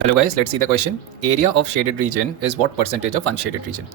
Hello guys, let's see the question. Area of shaded region is what percentage of unshaded region.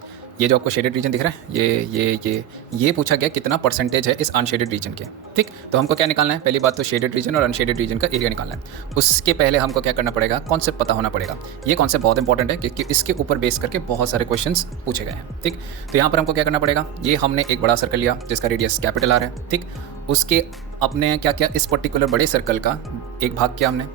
ये जो आपको shaded region दिख रहा है, ये पूछा गया कितना परसेंटेज है इस अनशेडेड रीजन के। ठीक, तो हमको क्या निकालना है? पहली बात तो शेडेड रीजन और अनशेडेड रीजन का एरिया निकालना है। उसके पहले हमको क्या करना पड़ेगा? कॉन्सेप्ट पता होना पड़ेगा। ये कॉन्सेप्ट बहुत इंपॉर्टेंट है क्योंकि इसके ऊपर बेस करके बहुत सारे क्वेश्चन पूछे गए हैं। ठीक, तो यहाँ पर हमको क्या करना पड़ेगा? ये हमने एक बड़ा सर्कल लिया जिसका रेडियस कैपिटल आर है। ठीक, उसके अपने क्या किया? इस पर्टिकुलर बड़े सर्कल का एक भाग किया हमने,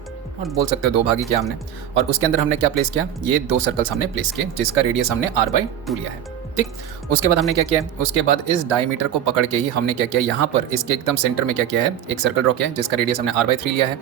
और बोल सकते हो दो भागी किया हमने, और उसके अंदर हमने क्या प्लेस किया? ये दो सर्कल्स हमने प्लेस किए जिसका रेडियस हमने r/2 लिया है। ठीक, उसके बाद हमने क्या किया? उसके बाद इस डायमीटर को पकड़ के ही हमने क्या किया? यहाँ पर इसके एकदम सेंटर में क्या किया है? एक सर्कल ड्रॉ किया है जिसका रेडियस हमने r/3 लिया है।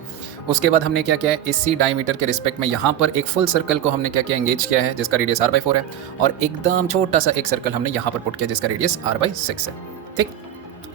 उसके बाद हमने क्या किया है? इसी डायमीटर के रिस्पेक्ट में यहाँ पर एक फुल सर्कल को हमने क्या किया? एंगेज किया है जिसका रेडियस r/4 है, और एकदम छोटा सा एक सर्कल हमने यहाँ पर पुट किया जिसका रेडियस r/6 है। ठीक,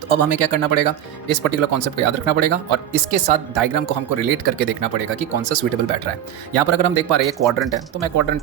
तो अब हमें क्या करना पड़ेगा? इस पर्टिकुलर कॉन्सेप्ट को याद रखना पड़ेगा और इसके साथ डायग्राम को हमको रिलेट करके देखना पड़ेगा कि कौन सा सूटेबल बैठ रहा है। यहाँ पर अगर हम देख पा रहे हैं क्वाड्रेंट है, तो मैं क्वाड्रेंट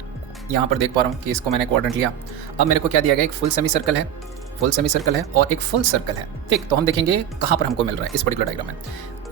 यहाँ पर देख पा रहा हूँ कि इसको मैंने क्वाड्रेंट लिया। अब मेरे को क्या दिया गया? एक फुल सेमी सर्कल है, फुल सेमी सर्कल है और एक फुल सर्कल है। ठीक, तो हम देखेंगे कहाँ पर हमको मिल रहा है इस पर्टिकुलर डायग्राम में।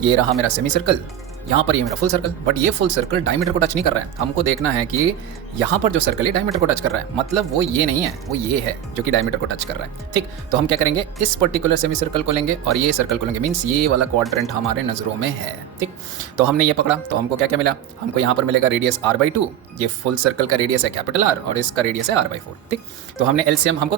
ये रहा मेरा सेमी सर्कल, यहाँ पर ये मेरा फुल सर्कल, बट ये फुल सर्कल डायमीटर को टच नहीं कर रहा है। हमको देखना है कि यहाँ पर जो सर्कल है डायमीटर को टच कर रहा है, मतलब वो ये नहीं है, वो ये है जो कि डायमीटर को टच कर रहा है। ठीक, तो हम क्या करेंगे? इस पर्टिकुलर सेमी सर्कल को लेंगे और ये सर्कल को लेंगे, मीन्स ये वाला क्वाड्रेंट हमारे नज़रों में है। ठीक, तो हमने ये पकड़ा, तो हमको क्या क्या मिला? हमको यहाँ पर मिलेगा रेडियस r/2, ये फुल सर्कल का रेडियस है कैपिटल R और इसका रेडियस है r/4। ठीक, तो हमने एलसीएम, हमको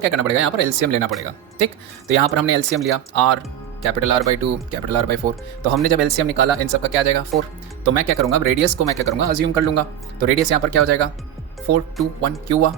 क्या करना पड़ेगा? यहाँ पर एलसीएम लेना पड़ेगा। ठीक, तो यहाँ पर हमने एलसीएम लिया, r capital r/2 capital r/4। तो हमने जब एलसीएम निकाला इन सब का क्या आ जाएगा? 4। तो मैं क्या करूँगा? अब रेडियस को मैं क्या करूँगा? अज्यूम कर लूँगा। तो रेडियस यहाँ पर क्या हो जाएगा? 4 2 1 क्यों हुआ?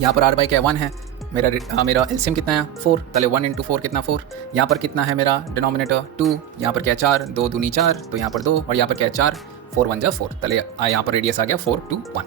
यहाँ पर r/, क्या 1 है मेरा एलसीएम कितना है? 4। तले 1 × 4 कितना? 4। यहाँ पर कितना है मेरा डिनोमिनेटर? 2। यहाँ पर क्या है? 4, 2 दूनी 4, तो यहाँ पर 2, और यहाँ पर क्या है? 4, 4 1 जा 4, तले यहाँ पर रेडियस आ गया 4 2 1।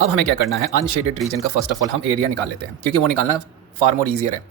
अब हमें क्या करना है? अनशेडेड रीजन का फर्स्ट ऑफ ऑल हम एरिया निकाल लेते हैं, क्योंकि वो निकालना फार मोर ईजियर है,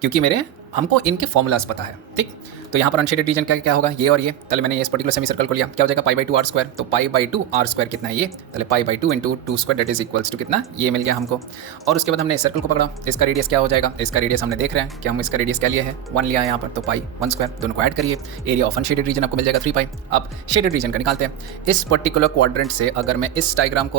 क्योंकि हमको इनके फॉर्मूलाज पता है। ठीक, तो यहाँ पर अनशेडेड रीजन क्या क्या होगा? ये और ये। तले मैंने इस पर्टिकुलर सेमी सर्कल को लिया, क्या हो जाएगा? π/2 r²। तो π/2 r² कितना है? ये तले π/2 × 2² दैट इज इक्वल्स टू कितना? ये मिल गया हमको। और उसके बाद हमने इस सर्कल को पकड़ा, इसका रेडियस क्या हो जाएगा? इसका रेडियस हमने देख रहे हैं कि हम इसका रेडियस क्या लिया है? 1 लिया है यहाँ पर, तो π/1²। दोनों को ऐड करिए, एरिया ऑफ अनशेडेड रीजन आपको मिल जाएगा 3π। अब शेडेड रीजन का निकालते हैं। इस पर्टिकुलर क्वाड्रेंट से अगर मैं इस डायग्राम को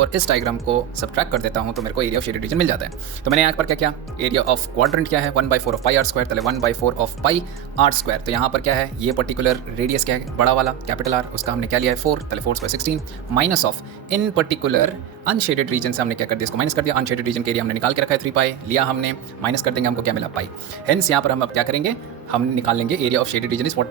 और इस डायग्राम को सब्ट्रैक्ट कर देता हूँ तो मेरे को एरिया ऑफ शेडेड रीजन मिल जाता है। तो मैंने यहाँ पर क्या किया? एरिया ऑफ क्वाड्रेंट क्या है? 1/4 ऑफ πr², तले 1/4 ऑफ πr²। तो यहाँ पर क्या है? ये पर्टिकुलर रेडियस क्या है? बड़ा वाला कैपिटल R, उसका हमने क्या लिया है? 4, तले 4² 16 minus of in particular unshaded region से हमने क्या कर दिया? इसको माइनस कर दिया। अनशेडेड रीजन के एरिया हमने निकाल के रखा है 3π, लिया हमने, माइनस कर देंगे, हमको क्या मिला? पाई। हेंस यहाँ पर हम अब क्या करेंगे? हम निकाल लेंगे area of shaded region is what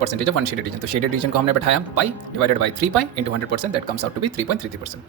percentage of unshaded region. तो शेडेड रीजन को हमने बैठाया pi divided by 3π × 100%, that comes out to be 3.33%।